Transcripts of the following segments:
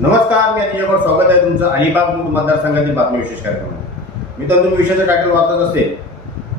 नमस्कार, मी अतिशय स्वागत आहे तुमचं अलिबाग मतदारसंघातील बातमी विशेष कार्यक्रम। मी तुम्ही विषयाचं टायटल वाचत असेल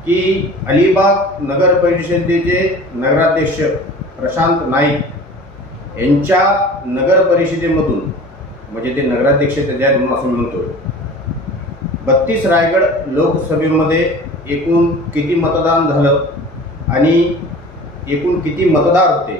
की अलिबाग नगर परिषदेचे नगराध्यक्ष प्रशांत नाईक यांच्या नगर परिषदेमधून म्हणजे ते नगराध्यक्ष त्याच्या म्हणून असं म्हणतोय 32 रायगड लोकसभेमध्ये एकूण किती मतदान झालं आणि एकूण किती मतदार होते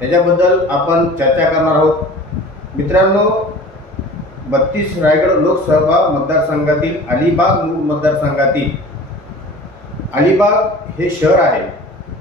त्याच्याबद्दल आपण चर्चा करणार आहोत। मित्रांनो, 32 रायगड लोकसभा मतदारसंघातील अलिबाग मतदारसंघातील अलिबाग हे शहर आहे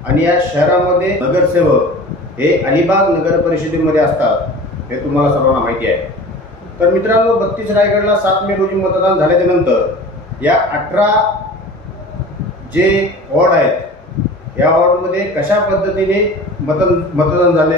आणि या शहरामध्ये नगरसेवक हे अलिबाग नगर परिषदेमध्ये असतात हे तुम्हाला सर्वांना माहिती आहे। तर मित्रांनो, 32 रायगडला 7 मे रोजी मतदान झाल्याच्या नंतर या 18 जे वॉर्ड आहेत या वॉर्डमध्ये कशा पद्धतीने मतदान झाले,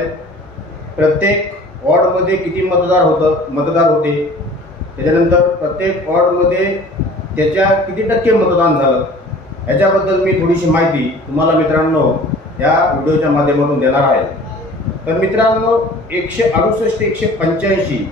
प्रत्येक वॉर्डमध्ये किती मतदार होते, त्याच्यानंतर प्रत्येक वॉर्डमध्ये त्याच्या किती टक्के मतदान झालं याच्याबद्दल मी थोडीशी माहिती तुम्हाला मित्रांनो या व्हिडिओच्या माध्यमातून देणार आहे। तर मित्रांनो, 168 ते 185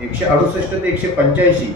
168 ते 185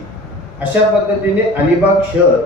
अशा पद्धतीने अलिबाग शहर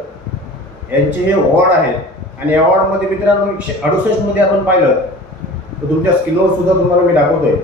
यांचे हे वॉर्ड आहेत आणि या वॉर्डमध्ये मित्रांनो 168 मध्ये आपण पाहिलं तर तुमच्या स्क्रीनवर सुद्धा तुम्हाला मी दाखवतोय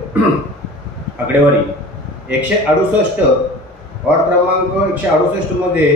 आकडेवारी 168 वॉर्ड क्रमांक 168 मध्ये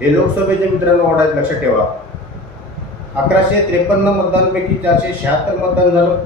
हे लोकसभेचे मित्रांनो वॉर्ड आहेत, लक्षात ठेवा। 1153 मतदानपैकी 476 मतदान झालं।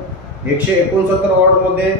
169 वॉर्डमध्ये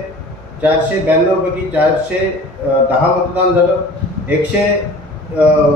492 पैकी 410 मतदान झालं।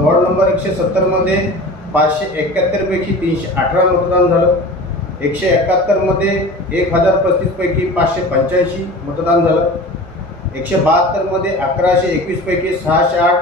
वॉर्ड नंबर 170 मध्ये 571 पैकी 318 मतदान झालं। 171 मध्ये 1035 पैकी 585 मतदान झालं। 172 मध्ये 1121 पैकी 608,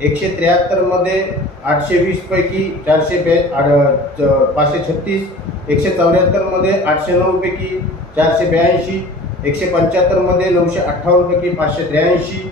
173 मध्ये 820 पैकी 536, 174 मध्ये 809 पैकी 482, 175 मध्ये 958 पैकी 583,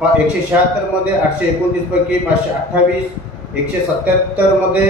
176 मध्ये 829 पैकी 528, 177 मध्ये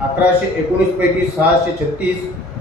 1119 पैकी 636,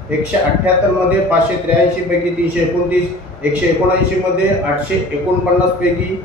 178 मध्ये 583 पैकी 329, 179 मध्ये 849 पैकी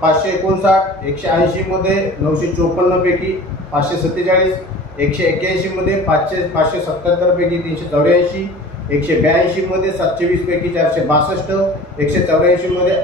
559, 180 मध्ये 954 पैकी 547, 181 मध्ये 577 पैकी 384, 182 मध्ये 720 पैकी 462, 184 मध्ये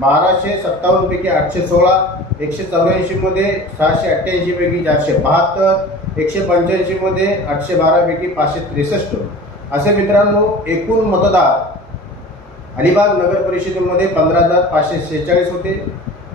1257 पैकी 816, 184 मध्ये 688 पैकी 472, 185 मध्ये 812 पैकी 563 असे मित्रांनो एकूण मतदार अलिबाग नगर परिषदेमध्ये 15,546 होते।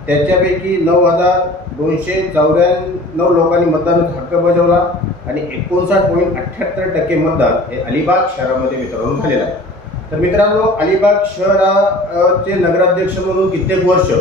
त्याच्यापैकी 9,294 लोकांनी मतदानाचा हक्क बजावला आणि 59.78% मतदान हे अलिबाग शहरामध्ये मित्रांनो झालेलं आहे। तर मित्रांनो, अलिबाग शहराचे नगराध्यक्ष म्हणून कित्येक वर्ष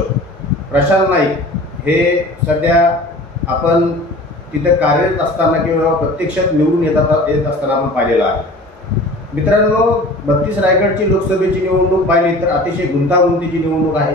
प्रशांत नाईक हे सध्या आपण तिथे कार्यरत असताना किंवा प्रत्यक्षात निवडून येत असताना आपण पाहिलेलं आहे। मित्रांनो, 32 रायगडची लोकसभेची निवडणूक पाहिली तर अतिशय गुंतागुंतीची निवडणूक आहे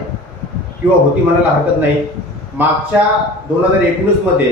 किंवा होती म्हणायला हरकत नाही। मागच्या 2019 मध्ये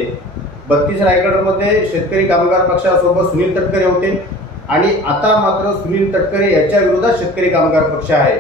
32 रायगडमध्ये शेतकरी कामगार पक्षासोबत सुनील तटकरे होते आणि आता मात्र सुनील तटकरे याच्या विरोधात शेतकरी कामगार पक्ष आहे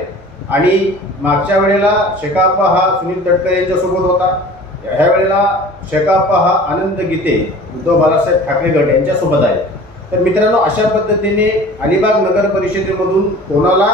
आणि मागच्या वेळेला शेकापा हा सुनील तटकरे यांच्यासोबत होता, ह्या वेळेला शेकापा हा आनंद गीते उद्धव बाळासाहेब ठाकरे गट यांच्यासोबत आहे। तर मित्रांनो, अशा पद्धतीने अलिबाग नगर परिषदेमधून कोणाला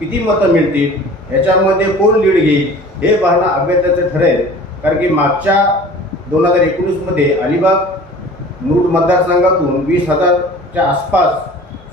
किती मतं मिळतील याच्यामध्ये कोण लीड घेईल हे पाहणं अगत्याचं ठरेल, कारण की मागच्या 2019 मध्ये अलिबाग मतदारसंघातून 20,000च्या आसपास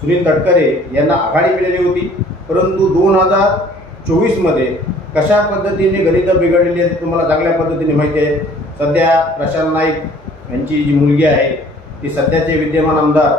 सुनील तटकरे यांना आघाडी मिळाली होती, परंतु 2024 मध्ये कशा पद्धतीने गणितं बिघडलेली आहेत तुम्हाला चांगल्या पद्धतीने माहिती आहे। सध्या प्रशांत नाईक यांची जी मुलगी आहे ती सध्याचे विद्यमान आमदार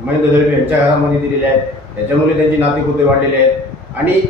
महेंद्र दळवी यांच्या घरामध्ये दिलेले आहेत, त्याच्यामुळे त्यांची नातेगोते वाढलेले आहेत आणि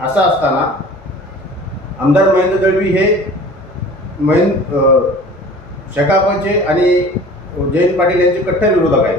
असं असताना आमदार महेंद्र दळवी हे शेकापचे आणि जयंत पाटील यांचे कट्टर विरोधक आहेत।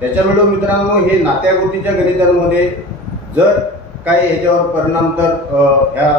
त्याच्यामुळे मित्रांनो, हे नात्यागोतीच्या गणितांमध्ये जर काही याच्यावर परिणाम तर ह्या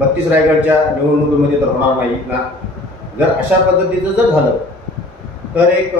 32 रायगडच्या निवडणुकीमध्ये तर होणार नाही ना। जर अशा पद्धतीचं जर झालं तर एक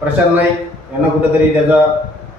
प्रशांत नाईक यांना कुठेतरी त्याचा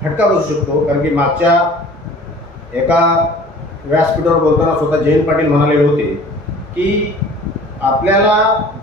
फटका बसू शकतो, कारण की मागच्या एका व्यासपीठावर बोलताना स्वतः जयंत पाटील म्हणाले होते की आपल्याला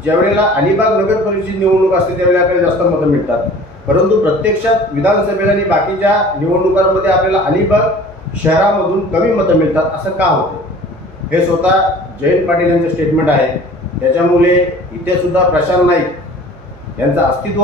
ज्यावेळेला अलिबाग नगर परिषद निवडणूक असते त्यावेळेला आपल्याला जास्त मतं मिळतात, परंतु प्रत्यक्षात विधानसभेला आणि बाकीच्या निवडणुकांमध्ये आपल्याला अलिबाग शहरामधून कमी मतं मिळतात. असं का होतं? हे स्वतः जयंत पाटील यांचं स्टेटमेंट आहे. त्याच्यामुळे इथे सुद्धा प्रशांत नाईक यांचं अस्तित्व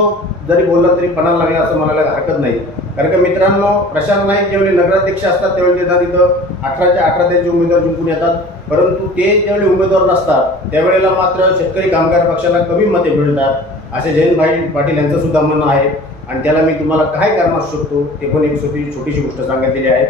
जरी बोललं तरी पणाला लागलं असं म्हणायला हरकत नाही. कारण की मित्रांनो, प्रशांत नाईक ज्यावेळी नगराध्यक्ष असतात त्यावेळी ते तिथं 18च्या 18 त्यांचे उमेदवार जिंकून येतात, परंतु ते ज्यावेळी उमेदवार नसतात त्यावेळेला मात्र शेतकरी कामगार पक्षाला कमी मते मिळतात असे जयंत पाटील यांचं सुद्धा म्हणणं आहे. आणि त्याला मी तुम्हाला काय कारण असू शकतो ते पण एक छोटीशी गोष्ट सांगितलेली आहे.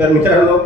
तर मित्रांनो,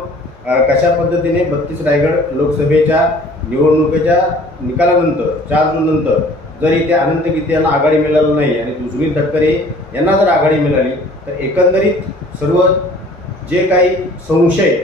कशा पद्धतीने 32 रायगड लोकसभेच्या निवडणुकीच्या निकालानंतर 4 जून नंतर जर इथे अनंत गीते यांना आघाडी मिळाली नाही आणि सुनील तटकरे यांना जर आघाडी मिळाली तर एकंदरीत सर्व जे काही संशय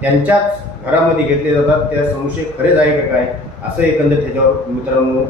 त्यांच्याच घरामध्ये घेतले जातात त्या संशय खरेच आहे का काय असं एकंदरीत त्याच्यावर मित्रांनो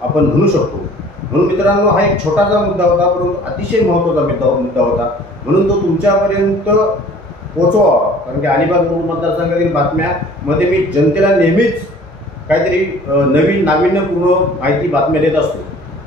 आपण म्हणू शकतो. म्हणून मित्रांनो, हा एक छोटासा मुद्दा होता परंतु अतिशय महत्त्वाचा मुद्दा होता, म्हणून तो तुमच्यापर्यंत पोहोचवा. कारण की अलिबाग मतदारसंघातील बातम्यामध्ये मी जनतेला नेहमीच काहीतरी नवीन नाविन्यपूर्ण माहिती बातम्या देत असतो.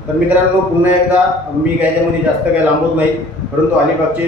तर मित्रांनो, पुन्हा एकदा मी याच्यामध्ये जास्त काही लांबवत नाही, परंतु अलिबागचे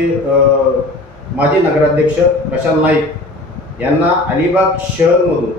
माजी नगराध्यक्ष प्रशांत नाईक यांना अलिबाग शहरमधून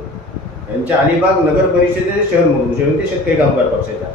यांच्या अलिबाग नगर परिषदेच्या शहरमधून ते शेतकरी कामगार पक्षाच्या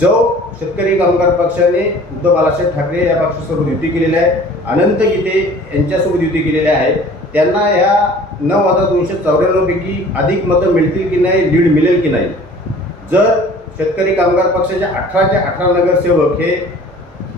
जो शेतकरी कामगार पक्षाने उद्धव बाळासाहेब ठाकरे या पक्षासोबत युती केलेली आहे, अनंत गीते यांच्यासोबत युती केलेली आहे, त्यांना या 9,294 पैकी अधिक मतं मिळतील की नाही, लीड मिळेल की नाही. जर शेतकरी कामगार पक्षाच्या 18च्या 18 नगरसेवक हे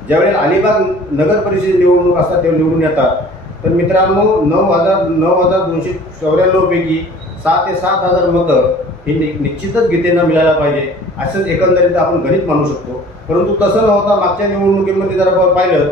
ज्यावेळेला अलिबाग नगर परिषद निवडणूक असतात तेव्हा निवडून येतात, तर मित्रांनो 9,294 पैकी 6,000 ते 7,000 मतं ही निश्चितच गीतेंना मिळायला पाहिजे असंच एकंदरीत आपण गणित मानू शकतो. परंतु तसं न होता मागच्या निवडणुकीमध्ये जर आपण पाहिलं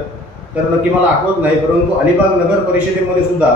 तर नक्की मला आठवत नाही, परंतु अलिबाग नगर परिषदेमध्ये सुद्धा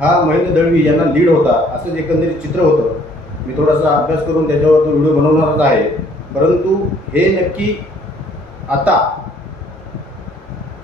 हा महेंद्र दळवी यांना लीड होता असंच एकंदरीत चित्र होतं. मी थोडासा अभ्यास करून त्याच्यावर तो व्हिडिओ बनवणारच आहे. परंतु हे नक्की आता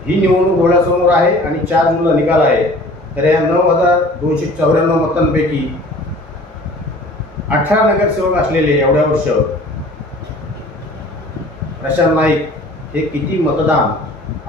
ही निवडणूक डोळ्यासमोर आहे आणि 4 जूनला निकाल आहे. तर या 9,294 मतांपैकी 18 नगरसेवक असलेले एवढ्या वर्ष प्रशांत नाईक हे किती मतदान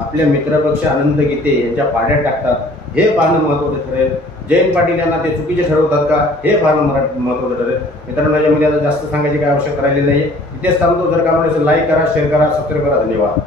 आपल्या मित्रपक्ष अनंत गीते यांच्या पाड्यात टाकतात हे पाहणं महत्त्वाचं ठरेल. जयंत पाटील यांना ते चुकीचे ठरवतात का हे पाहणं महत्त्वाचं ठरेल. मित्रांनो, याच्यामध्ये आता जास्त सांगायची काय आवश्यकता राहिलेली नाही. इथेच थांबतो. जर का मला लाईक करा, शेअर करा, सबस्क्राईब करा. धन्यवाद.